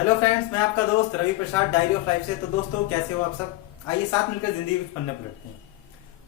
Hello friends, मैं आपका दोस्त Ravi Prasad diary of life से। तो दोस्तों, कैसे हो आप सब? आइए साथ मिलकर जिंदगी कुछ पन्ने पलटते हैं।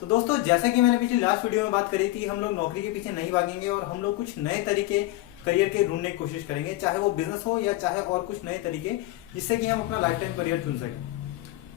तो दोस्तों, जैसा कि मैंने पिछली लास्ट वीडियो में बात करी थी, हम लोग नौकरी के पीछे नहीं भागेंगे और हम लोग कुछ नए तरीके करियर के ढूंढने की कोशिश करेंगे, चाहे वो बिजनेस हो या चाहे और कुछ नए तरीके, जिससे कि हम अपना लाइफ टाइम करियर चुन सकें।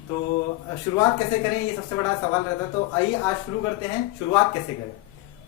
तो शुरुआत कैसे करें, ये सबसे बड़ा सवाल रहता है। तो आइए आज शुरू करते हैं, शुरुआत कैसे करें।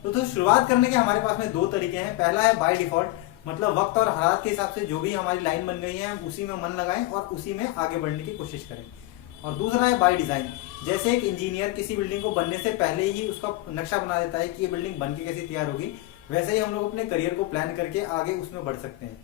तो शुरुआत करने के हमारे पास में दो तरीके हैं। पहला है बाय डिफॉल्ट, मतलब वक्त और हालात के हिसाब से जो भी हमारी लाइन बन गई है उसी में मन लगाएं और उसी में आगे बढ़ने की कोशिश करें। और दूसरा है बाय डिजाइन, जैसे एक इंजीनियर किसी बिल्डिंग को बनने से पहले ही उसका नक्शा बना देता है कि ये बिल्डिंग बन के कैसे तैयार होगी, वैसे ही हम लोग अपने करियर को प्लान करके आगे उसमें बढ़ सकते हैं।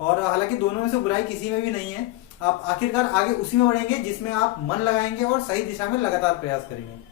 और हालांकि दोनों में से बुराई किसी में भी नहीं है, आप आखिरकार आगे उसी में बढ़ेंगे जिसमें आप मन लगाएंगे और सही दिशा में लगातार प्रयास करेंगे।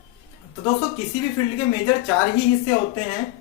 तो दोस्तों, किसी भी फील्ड के मेजर 4 ही हिस्से होते हैं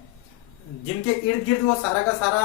जिनके इर्द गिर्द वो सारा का सारा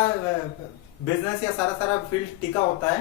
बिजनेस या सारा फील्ड टिका होता है।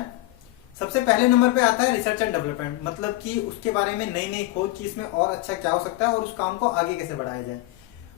सबसे पहले नंबर पे आता है रिसर्च एंड डेवलपमेंट, मतलब कि उसके बारे में नई नई खोज कि इसमें और अच्छा क्या हो सकता है और उस काम को आगे कैसे बढ़ाया जाए।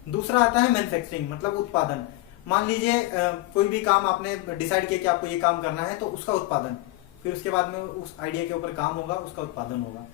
दूसरा आता है मैन्युफैक्चरिंग, मतलब उत्पादन। मान लीजिए कोई भी काम आपने डिसाइड किया कि आपको ये काम करना है, तो उसका उत्पादन, फिर उसके बाद में उस आइडिया के ऊपर काम होगा, उसका उत्पादन होगा।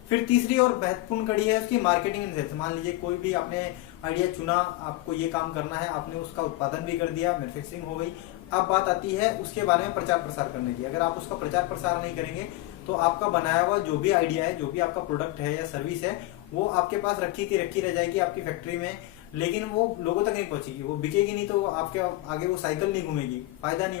फिर तीसरी और महत्वपूर्ण कड़ी है उसकी मार्केटिंग एंड सेल्स। मान लीजिए कोई भी आपने आइडिया चुना, आपको ये काम करना है, आपने उसका उत्पादन भी कर दिया, मैन्युफैक्चरिंग हो गई। अब बात आती है उसके बारे में प्रचार प्रसार करने की। अगर आप उसका प्रचार प्रसार नहीं करेंगे तो आपका बनाया हुआ जो भी आइडिया है, जो भी आपका प्रोडक्ट है या सर्विस है, वो आपके पास रखी की रखी रह जाएगी आपकी फैक्ट्री में, लेकिन वो लोगों तक नहीं पहुंचेगी, वो बिकेगी नहीं, तो आपके आगे वो साइकिल नहीं घूमेगी, फायदा नहीं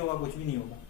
होगा, कुछ भी नहीं होगा।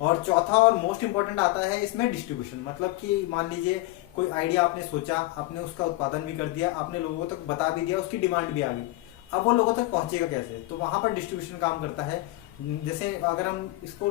और चौथा और मोस्ट इंपॉर्टेंट आता है इसमें डिस्ट्रीब्यूशन, मतलब कि मान लीजिए कोई आइडिया आपने सोचा, आपने उसका उत्पादन भी कर दिया, आपने लोगों तक बता भी दिया, उसकी डिमांड भी आ गई, अब वो लोगों तक पहुंचेगा कैसे? तो वहां पर डिस्ट्रीब्यूशन काम करता है। जैसे अगर हम इसको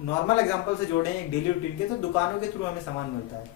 नॉर्मल एग्जांपल से जोड़ें एक डेली रूटीन के, तो दुकानों के थ्रू हमें सामान मिलता है,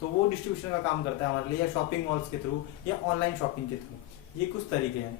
तो वो डिस्ट्रीब्यूशन का काम करता है हमारे लिए, या शॉपिंग मॉल्स के थ्रू या ऑनलाइन शॉपिंग के थ्रू। ये कुछ तरीके हैं।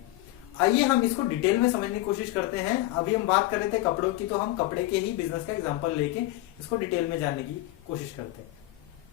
आइए हम इसको डिटेल में समझने की कोशिश करते हैं। अभी हम बात कर रहे थे कपड़ों की, तो हम कपड़े के ही बिजनेस का एग्जांपल लेके इसको डिटेल में जानने की कोशिश करते हैं।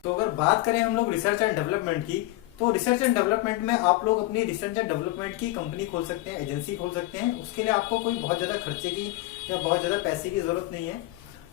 तो अगर बात करें हम लोग रिसर्च एंड डेवलपमेंट की, तो रिसर्च एंड डेवलपमेंट में आप लोग अपनी रिसर्च एंड डेवलपमेंट की कंपनी खोल सकते हैं, एजेंसी खोल सकते हैं। उसके लिए आपको कोई बहुत ज्यादा खर्चे की या बहुत ज्यादा पैसे की जरूरत नहीं है।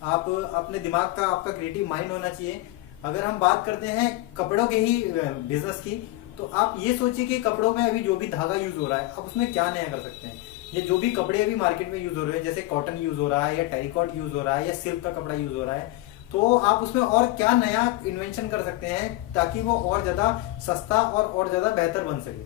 आप अपने दिमाग का, आपका क्रिएटिव माइंड होना चाहिए। अगर हम बात करते हैं कपड़ों के ही बिजनेस की, तो आप ये सोचिए कि कपड़ों में अभी जो भी धागा यूज हो रहा है, आप उसमें क्या नया कर सकते हैं। ये जो भी कपड़े अभी मार्केट में यूज हो रहे हैं, जैसे कॉटन यूज हो रहा है या टेरिकॉट यूज हो रहा है या सिल्क का कपड़ा यूज हो रहा है, तो आप उसमें और क्या नया इन्वेंशन कर सकते हैं ताकि वो और ज्यादा सस्ता और ज्यादा बेहतर बन सके।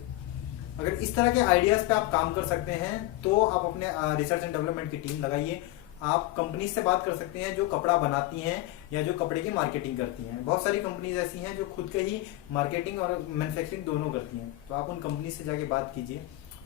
अगर इस तरह के आइडियाज पे आप काम कर सकते हैं, तो आप अपने रिसर्च एंड डेवलपमेंट की टीम लगाइए। आप कंपनी से बात कर सकते हैं जो कपड़ा बनाती हैं या जो कपड़े की मार्केटिंग करती हैं। बहुत सारी कंपनीज ऐसी हैं जो खुद के ही मार्केटिंग और मैन्युफैक्चरिंग दोनों करती हैं, तो आप उन कंपनी से जाके बात कीजिए।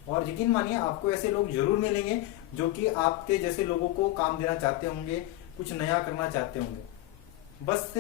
और यकीन मानिए, आपको ऐसे लोग जरूर मिलेंगे जो कि आपके जैसे लोगों को काम देना चाहते होंगे, कुछ नया करना चाहते होंगे। बस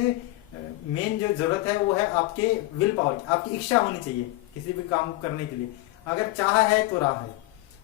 मेन जो जरूरत है वो है आपके विल पावर, आपकी इच्छा होनी चाहिए किसी भी काम करने के लिए। अगर चाह है तो राह है।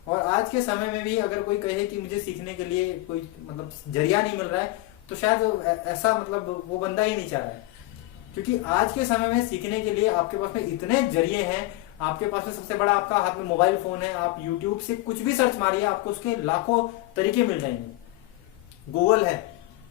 और आज के समय में भी अगर कोई कहे कि मुझे सीखने के लिए कोई मतलब जरिया नहीं मिल रहा है, तो शायद ऐसा मतलब वो बंदा ही नहीं चाह रहा है। क्योंकि आज के समय में सीखने के लिए आपके पास में इतने जरिए हैं। आपके पास में सबसे बड़ा आपका हाथ में मोबाइल फोन है, आप यूट्यूब से कुछ भी सर्च मारिए, आपको उसके लाखों तरीके मिल जाएंगे। गूगल है,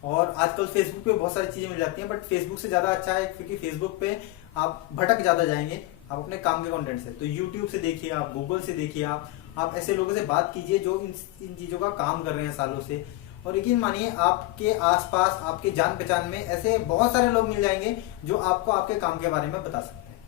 और आजकल फेसबुक पे बहुत सारी चीजें मिल जाती हैं, बट फेसबुक से ज्यादा अच्छा है क्योंकि फेसबुक पे आप भटक ज्यादा जाएंगे आप अपने काम के कंटेंट से। तो यूट्यूब से देखिए, आप गूगल से देखिए, आप ऐसे लोगों से बात कीजिए जो इन चीजों का काम कर रहे हैं सालों से। और यकीन मानिए, आपके आसपास, आपके जान पहचान में ऐसे बहुत सारे लोग मिल जाएंगे जो आपको आपके काम के बारे में बता सकते हैं।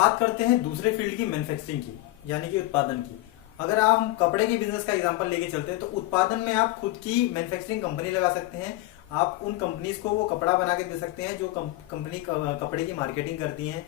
बात करते हैं दूसरे फील्ड की, मैन्युफैक्चरिंग की, यानी कि उत्पादन की। अगर हम कपड़े के बिजनेस का एग्जांपल लेके चलते हैं, तो उत्पादन में आप खुद की मैन्युफैक्चरिंग कंपनी लगा सकते हैं। आप उन कंपनीज को वो कपड़ा बना के दे सकते हैं जो कंपनी कपड़े की मार्केटिंग करती हैं।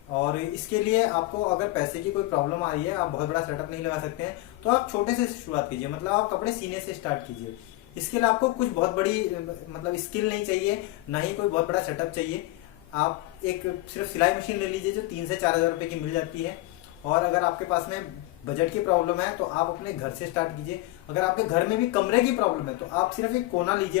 और इसके लिए आपको अगर पैसे की कोई प्रॉब्लम आ रही है, आप बहुत बड़ा सेटअप नहीं लगा सकते हैं, तो आप छोटे से शुरुआत कीजिए, मतलब आप कपड़े सीने से स्टार्ट कीजिए। इसके लिए आपको कुछ बहुत बड़ी मतलब स्किल नहीं चाहिए, ना ही कोई बहुत बड़ा सेटअप चाहिए। आप एक सिर्फ सिलाई मशीन ले लीजिए जो 3 से 4 हजार रुपए की मिल जाती है। और अगर आपके पास में बजट की प्रॉब्लम है, तो आप अपने घर से स्टार्ट कीजिए। अगर आपके घर में भी कमरे की प्रॉब्लम है, तो आप सिर्फ एक कोना लीजिए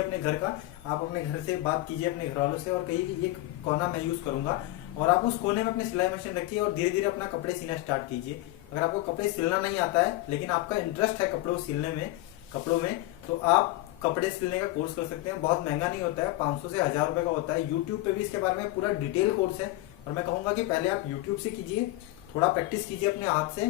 अपने घर का, आप अपने घर से बात कीजिए अपने घर वालों से और कहिए कि ये कोना मैं यूज करूंगा, और आप उस कोने में अपनी सिलाई मशीन रखिए और धीरे धीरे अपना कपड़े सीना स्टार्ट कीजिए। अगर आपको कपड़े सिलना नहीं आता है, लेकिन आपका इंटरेस्ट है कपड़ों सिलने में, कपड़ों में, तो आप कपड़े सिलने का कोर्स कर सकते हैं। बहुत महंगा नहीं होता है, 500 से 1000 रुपए का होता है। यूट्यूब पे भी इसके बारे में पूरा डिटेल कोर्स है, और मैं कहूंगा कि पहले आप यूट्यूब से कीजिए, थोड़ा प्रैक्टिस कीजिए अपने हाथ से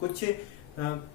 कुछ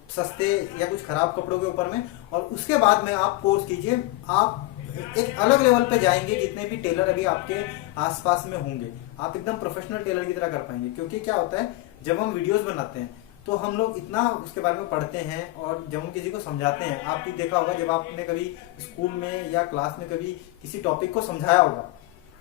सस्ते या कुछ खराब कपड़ों के ऊपर में, और उसके बाद में आप कोर्स कीजिए। आप एक अलग लेवल पे जाएंगे। जितने भी टेलर अभी आपके आसपास में होंगे, आप एकदम प्रोफेशनल टेलर की तरह कर पाएंगे। क्योंकि क्या होता है, जब हम वीडियोस बनाते हैं तो हम लोग इतना उसके बारे में पढ़ते हैं, और जब हम किसी को समझाते हैं, आप भी देखा होगा जब आपने कभी स्कूल में या क्लास में कभी किसी टॉपिक को समझाया होगा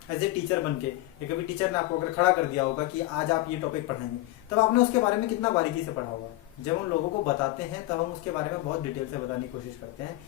एज ए टीचर बन के, या कभी टीचर ने आपको अगर खड़ा कर दिया होगा कि आज आप ये टॉपिक पढ़ाएंगे, तब आपने उसके बारे में कितना बारीकी से पढ़ा होगा। जब हम लोगों को बताते हैं तब हम उसके बारे में बहुत डिटेल से बताने की कोशिश करते हैं।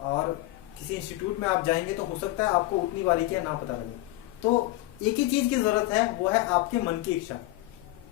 और किसी इंस्टीट्यूट में आप जाएंगे तो हो सकता है आपको उतनी बारीकियां ना पता लगे। तो एक ही चीज की जरूरत है, वो है आपके मन की इच्छा।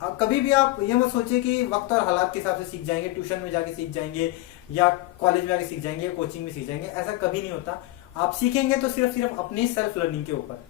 अब कभी भी आप ये मत सोचिए कि वक्त और हालात के हिसाब से सीख जाएंगे, ट्यूशन में जाके सीख जाएंगे, या कॉलेज में जाके सीख जाएंगे, या कोचिंग में सीख जाएंगे। ऐसा कभी नहीं होता। आप सीखेंगे तो सिर्फ अपनी सेल्फ लर्निंग के ऊपर।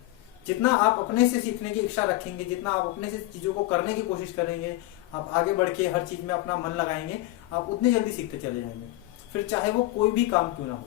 जितना आप अपने से सीखने की इच्छा रखेंगे, जितना आप अपने से चीजों को करने की कोशिश करेंगे, आप आगे बढ़ के हर चीज में अपना मन लगाएंगे, आप उतने जल्दी सीखते चले जाएंगे, फिर चाहे वो कोई भी काम क्यों ना हो।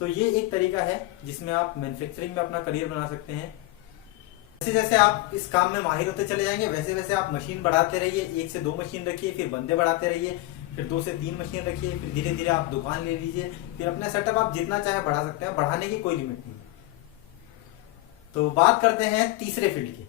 तो ये एक तरीका है जिसमें आप मैन्युफैक्चरिंग में अपना करियर बना सकते हैं। जैसे जैसे आप इस काम में माहिर होते चले जाएंगे, वैसे वैसे आप मशीन बढ़ाते रहिए। 1 से 2 मशीन रखिए, फिर बंदे बढ़ाते रहिए, फिर 2 से 3 मशीन रखिए, फिर धीरे धीरे आप दुकान ले लीजिए। फिर अपना सेटअप आप जितना चाहे बढ़ा सकते हैं, बढ़ाने की कोई लिमिट नहीं है। तो बात करते हैं तीसरे फील्ड की,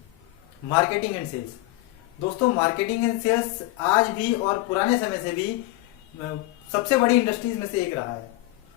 मार्केटिंग एंड सेल्स। दोस्तों, मार्केटिंग एंड सेल्स आज भी और पुराने समय से भी सबसे बड़ी इंडस्ट्रीज में से एक रहा है।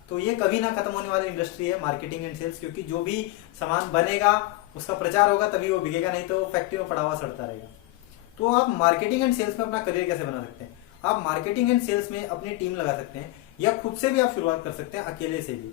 तो ये कभी ना खत्म होने वाली इंडस्ट्री है मार्केटिंग एंड सेल्स, क्योंकि जो भी सामान बनेगा उसका प्रचार होगा तभी वो बिकेगा, नहीं तो फैक्ट्री में पड़ा हुआ सड़ता रहेगा। तो आप मार्केटिंग एंड सेल्स में अपना करियर कैसे बना सकते हैं? आप मार्केटिंग एंड सेल्स में अपनी टीम लगा सकते हैं, या खुद से भी आप शुरुआत कर सकते हैं, अकेले से भी।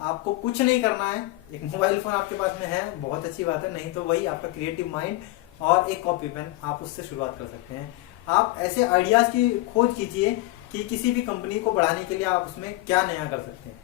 आपको कुछ नहीं करना है, एक मोबाइल फोन आपके पास में है, बहुत अच्छी बात है, नहीं तो वही आपका क्रिएटिव माइंड और एक कॉपी पेन, आप उससे शुरुआत कर सकते हैं। आप ऐसे आइडियाज की खोज कीजिए कि किसी भी कंपनी को बढ़ाने के लिए आप उसमें क्या नया कर सकते हैं।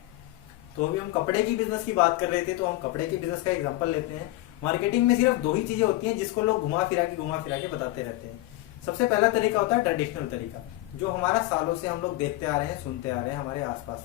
तो अभी हम कपड़े की बिजनेस की बात कर रहे थे, तो हम कपड़े की बिजनेस का एग्जांपल लेते हैं। मार्केटिंग में सिर्फ 2 ही चीजें होती हैं जिसको लोग घुमा फिरा के बताते रहते हैं। सबसे पहला तरीका होता है ट्रेडिशनल तरीका, जो हमारा सालों से हम लोग देखते आ रहे हैं, सुनते आ रहे हैं हमारे आसपास।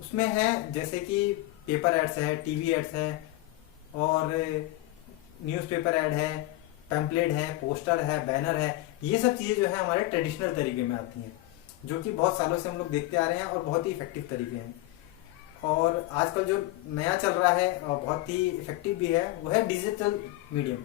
उसमें है जैसे कि पेपर एड्स है, टीवी एड्स है, और न्यूज़पेपर ऐड है, पैम्पलेट है, पोस्टर है, बैनर है। ये सब चीजें जो है हमारे ट्रेडिशनल तरीके में आती हैं, जो कि बहुत सालों से हम लोग देखते आ रहे हैं और बहुत ही इफेक्टिव तरीके हैं। और आजकल जो नया चल रहा है और बहुत ही इफेक्टिव भी है, वो है डिजिटल मीडियम।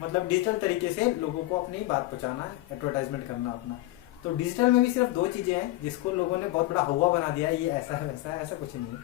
मतलब डिजिटल तरीके से लोगों को अपनी बात पहुंचाना, एडवर्टाइजमेंट करना अपना। तो डिजिटल में भी सिर्फ 2 चीजें हैं जिसको लोगों ने बहुत बड़ा हवा बना दिया है, ये ऐसा है वैसा है, ऐसा कुछ नहीं है।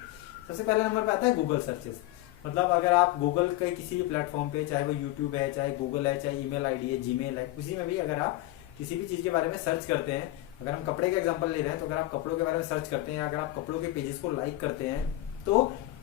सबसे पहले नंबर पे आता है गूगल सर्चेस। मतलब अगर आप गूगल के किसी भी प्लेटफॉर्म पे, चाहे वो यूट्यूब है, चाहे गूगल है, चाहे ईमेल आईडी है, जीमेल है, किसी में भी अगर आप किसी भी चीज के बारे में सर्च करते हैं, अगर हम कपड़े का एग्जांपल ले रहे हैं, तो अगर आप कपड़ों के बारे में सर्च करते हैं, अगर आप कपड़ों के पेजेस को लाइक करते हैं, तो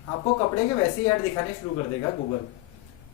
आपको कपड़े के वैसे ही ऐड दिखाने शुरू कर देगा गूगल।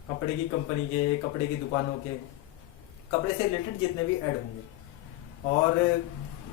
कपड़े की कंपनी के, कपड़े की दुकानों के, कपड़े से रिलेटेड जितने भी ऐड होंगे। और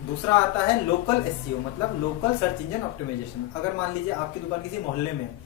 दूसरा आता है लोकल एसईओ, मतलब लोकल सर्च इंजन ऑप्टिमाइजेशन। अगर मान लीजिए आपकी दुकान किसी मोहल्ले में है,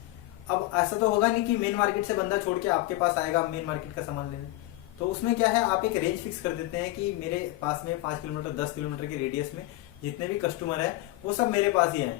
अब ऐसा तो होगा नहीं कि मेन मार्केट से बंदा छोड़ के आपके पास आएगा मेन मार्केट का सामान लेने। तो उसमें क्या है, आप एक रेंज फिक्स कर देते हैं कि मेरे पास में 5 किलोमीटर 10 किलोमीटर के रेडियस में जितने भी कस्टमर है वो सब मेरे पास ही आए।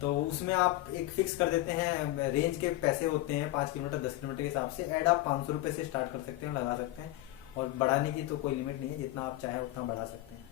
तो उसमें आप एक फिक्स कर देते हैं, रेंज के पैसे होते हैं 5 किलोमीटर 10 किलोमीटर के हिसाब से। ऐड आप 500 रुपए से स्टार्ट कर सकते हैं, लगा सकते हैं, और बढ़ाने की तो कोई लिमिट नहीं है, जितना आप चाहे उतना बढ़ा सकते हैं।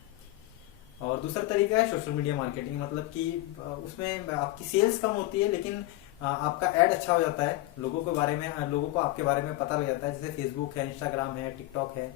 और दूसरा तरीका है सोशल मीडिया मार्केटिंग। मतलब कि उसमें आपकी सेल्स कम होती है, लेकिन आपका ऐड अच्छा हो जाता है, लोगों के बारे में, लोगों को आपके बारे में पता लग जाता है। जैसे फेसबुक है, इंस्टाग्राम है, टिकटॉक है,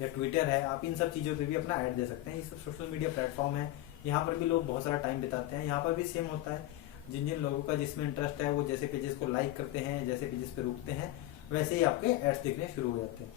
या ट्विटर है, आप इन सब चीजों पे भी अपना ऐड दे सकते हैं। ये सब सोशल मीडिया प्लेटफॉर्म है, यहाँ पर भी लोग बहुत सारा टाइम बिताते हैं। यहाँ पर भी सेम होता है, जिन जिन लोगों का जिसमें इंटरेस्ट है वो जैसे पेजेस को लाइक करते हैं, जैसे पेजेस पे रुकते हैं, वैसे ही आपके एड्स दिखने शुरू हो जाते हैं।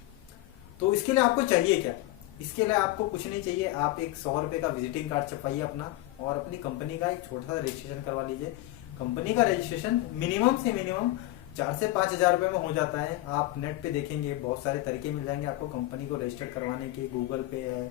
तो इसके लिए आपको चाहिए क्या? इसके लिए आपको कुछ नहीं चाहिए, आप एक 100 रुपए का विजिटिंग कार्ड छपाइए अपना, और अपनी कंपनी का एक छोटा सा रजिस्ट्रेशन करवा लीजिए। कंपनी का रजिस्ट्रेशन मिनिमम से मिनिमम 4 से 5 हजार रुपए में हो जाता है। आप नेट पे देखेंगे, बहुत सारे तरीके मिल जाएंगे आपको कंपनी को रजिस्टर करवाने के। गूगल पे है,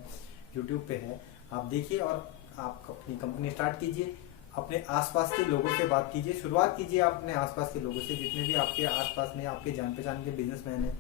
यूट्यूब पे है, आप देखिए और आप अपनी कंपनी स्टार्ट कीजिए। अपने आसपास के लोगों से बात कीजिए, शुरुआत कीजिए अपने आसपास के लोगों से। जितने भी आपके आसपास में आपके जान पहचान के बिजनेसमैन हैं,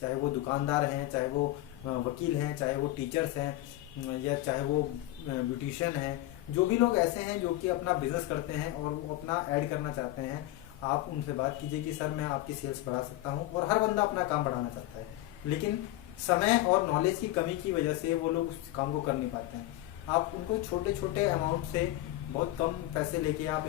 चाहे वो दुकानदार हैं, चाहे वो वकील हैं, चाहे वो टीचर्स हैं, या चाहे वो ब्यूटिशियन हैं, जो भी लोग ऐसे हैं जो कि अपना बिजनेस करते हैं और वो अपना ऐड करना चाहते हैं, आप उनसे बात कीजिए कि सर मैं आपकी सेल्स बढ़ा सकता हूँ। और हर बंदा अपना काम बढ़ाना चाहता है, लेकिन समय और नॉलेज की कमी की वजह से वो लोग उस काम को कर नहीं पाते हैं। आप उनको छोटे छोटे अमाउंट से, बहुत कम पैसे लेके आप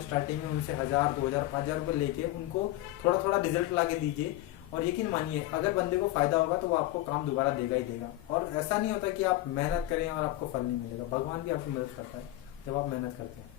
स्टार्टिंग में उनसे 1000, 2000, 5000 रुपये लेके उनको थोड़ा थोड़ा रिजल्ट ला के दीजिए, और यकीन मानिए अगर बंदे को फायदा होगा तो वो आपको काम दोबारा देगा ही देगा। और ऐसा नहीं होता कि आप मेहनत करें और आपको फल नहीं मिलेगा, भगवान भी आपकी मदद करता है जब आप मेहनत करते हैं।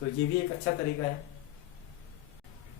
तो ये भी एक अच्छा तरीका है।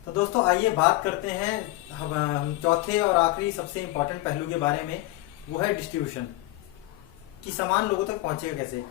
तो दोस्तों आइए बात करते हैं हम चौथे और आखिरी सबसे इंपॉर्टेंट पहलू के बारे में, वो है डिस्ट्रीब्यूशन, कि सामान लोगों तक पहुंचेगा कैसे।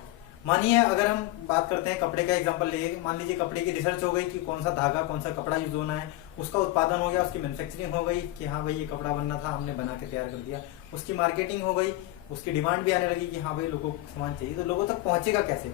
मानिए अगर हम बात करते हैं कपड़े का एग्जांपल ले, मान लीजिए कपड़े की रिसर्च हो गई कि कौन सा धागा, कौन सा कपड़ा यूज होना है, उसका उत्पादन हो गया, उसकी मैन्युफैक्चरिंग हो गई कि हाँ भाई ये कपड़ा बनना था, हमने बना के तैयार कर दिया, उसकी मार्केटिंग हो गई, उसकी डिमांड भी आने लगी कि हाँ भाई लोगों को सामान चाहिए, तो लोगों तक पहुंचेगा कैसे।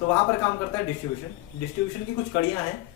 तो वहां पर काम करता है डिस्ट्रीब्यूशन। डिस्ट्रीब्यूशन की कुछ कड़ियां हैं,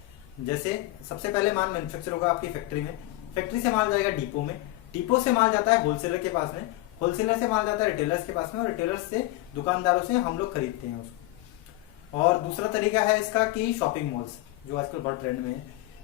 जैसे सबसे पहले माल मैन्युफैक्चर होगा आपकी फैक्ट्री में, फैक्ट्री से माल जाएगा डिपो में, डिपो से माल जाता है होलसेलर के पास में, होलसेलर से माल जाता है रिटेलर्स के पास में, और रिटेलर्स से दुकानदारों से हम लोग खरीदते हैं उसको। और दूसरा तरीका है इसका कि शॉपिंग मॉल्स, जो आजकल बहुत ट्रेंड में है,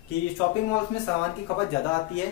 कि शॉपिंग मॉल्स में सामान की खपत ज्यादा आती है,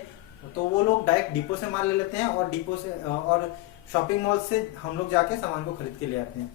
तो वो लोग डायरेक्ट डिपो से माल ले लेते हैं और डिपो से और शॉपिंग मॉल से हम लोग जाके सामान को खरीद के ले आते हैं।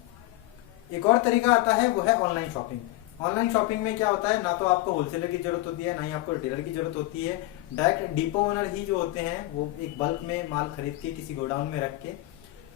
एक और तरीका आता है वो है ऑनलाइन शॉपिंग। ऑनलाइन शॉपिंग में क्या होता है, ना तो आपको होलसेलर की जरूरत होती है, ना ही आपको रिटेलर की जरूरत होती है, डायरेक्ट डिपो ओनर ही जो होते हैं वो एक बल्क में माल खरीद के किसी गोडाउन में रख के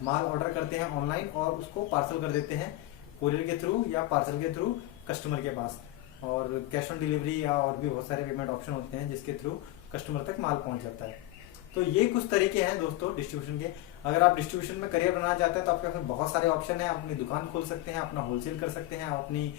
माल ऑर्डर करते हैं ऑनलाइन, और उसको पार्सल कर देते हैं कोरियर के थ्रू या पार्सल के थ्रू कस्टमर के पास, और कैश ऑन डिलीवरी या और भी बहुत सारे पेमेंट ऑप्शन होते हैं जिसके थ्रू कस्टमर तक माल पहुंच जाता है। तो ये कुछ तरीके हैं दोस्तों डिस्ट्रीब्यूशन के। अगर आप डिस्ट्रीब्यूशन में करियर बनाना चाहते हैं तो आपके पास बहुत सारे ऑप्शन है। आप अपनी दुकान खोल सकते हैं, अपना होलसेल कर सकते हैं, आप अपनी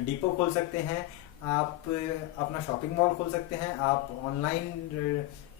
डिपो खोल सकते हैं, आप अपना शॉपिंग मॉल खोल सकते हैं, आप ऑनलाइन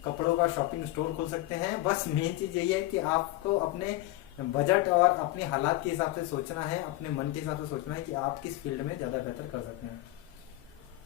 कपड़ों का शॉपिंग स्टोर खोल सकते हैं। बस मेन चीज यही है कि आपको अपने बजट और अपने हालात के हिसाब से सोचना है, अपने मन के हिसाब से सोचना है कि आप किस फील्ड में ज्यादा बेहतर कर सकते हैं।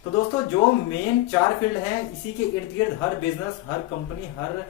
तो दोस्तों जो मेन 4 फील्ड हैं, इसी के इर्द गिर्द हर बिजनेस, हर कंपनी, हर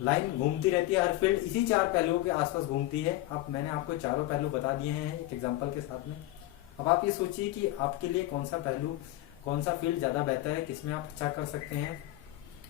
लाइन घूमती रहती है, हर फील्ड इसी 4 पहलुओं के आसपास घूमती है। अब मैंने आपको चारों पहलू बता दिए हैं एक एग्जांपल के साथ में। अब आप ये सोचिए कि आपके लिए कौन सा पहलू, कौन सा फील्ड ज्यादा बेहतर है, किसमें आप अच्छा कर सकते हैं,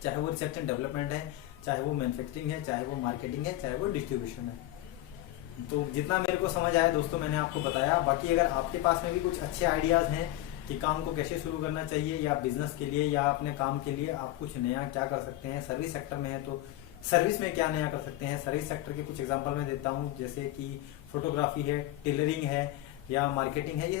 चाहे वो रिसर्च एंड डेवलपमेंट है, चाहे वो मैन्युफैक्चरिंग है, चाहे वो मार्केटिंग है, चाहे वो डिस्ट्रीब्यूशन है। तो जितना मेरे को समझ आया दोस्तों मैंने आपको बताया। बाकी अगर आपके पास में भी कुछ अच्छे आइडियाज हैं कि काम को कैसे शुरू करना चाहिए, या बिजनेस के लिए या अपने काम के लिए आप कुछ नया क्या कर सकते हैं, सर्विस सेक्टर में है तो सर्विस में क्या नया कर सकते हैं। सर्विस सेक्टर के कुछ एग्जांपल मैं देता हूँ, जैसे कि फोटोग्राफी है, टेलरिंग है या मार्केटिंग है, ये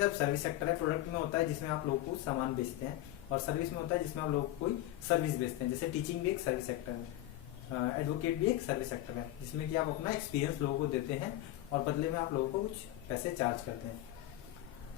सब सर्विस सेक्टर है। प्रोडक्ट में होता है जिसमें आप लोगों को सामान बेचते हैं, और सर्विस में होता है जिसमें आप लोगों को कोई सर्विस बेचते हैं। जैसे टीचिंग भी एक सर्विस सेक्टर है, एडवोकेट भी एक सर्विस सेक्टर है, जिसमें कि आप अपना एक्सपीरियंस लोगों को देते हैं और बदले में आप लोगों को कुछ पैसे चार्ज करते हैं।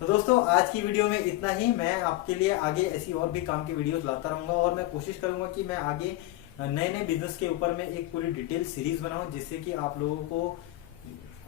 तो दोस्तों आज की वीडियो में इतना ही। मैं आपके लिए आगे ऐसी और भी काम की वीडियोस लाता रहूंगा, और मैं कोशिश करूंगा कि मैं आगे नए नए बिजनेस के ऊपर में एक पूरी डिटेल सीरीज बनाऊं, जिससे कि आप लोगों को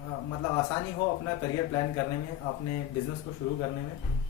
मतलब आसानी हो अपना करियर प्लान करने में, अपने बिजनेस को शुरू करने में।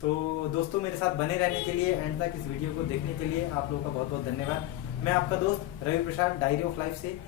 तो दोस्तों मेरे साथ बने रहने के लिए, एंड तक इस वीडियो को देखने के लिए आप लोगों का बहुत बहुत धन्यवाद। मैं आपका दोस्त Ravi Prasad, diary of life से।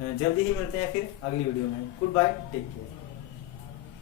जल्दी ही मिलते हैं फिर अगली वीडियो में। Goodbye, take care.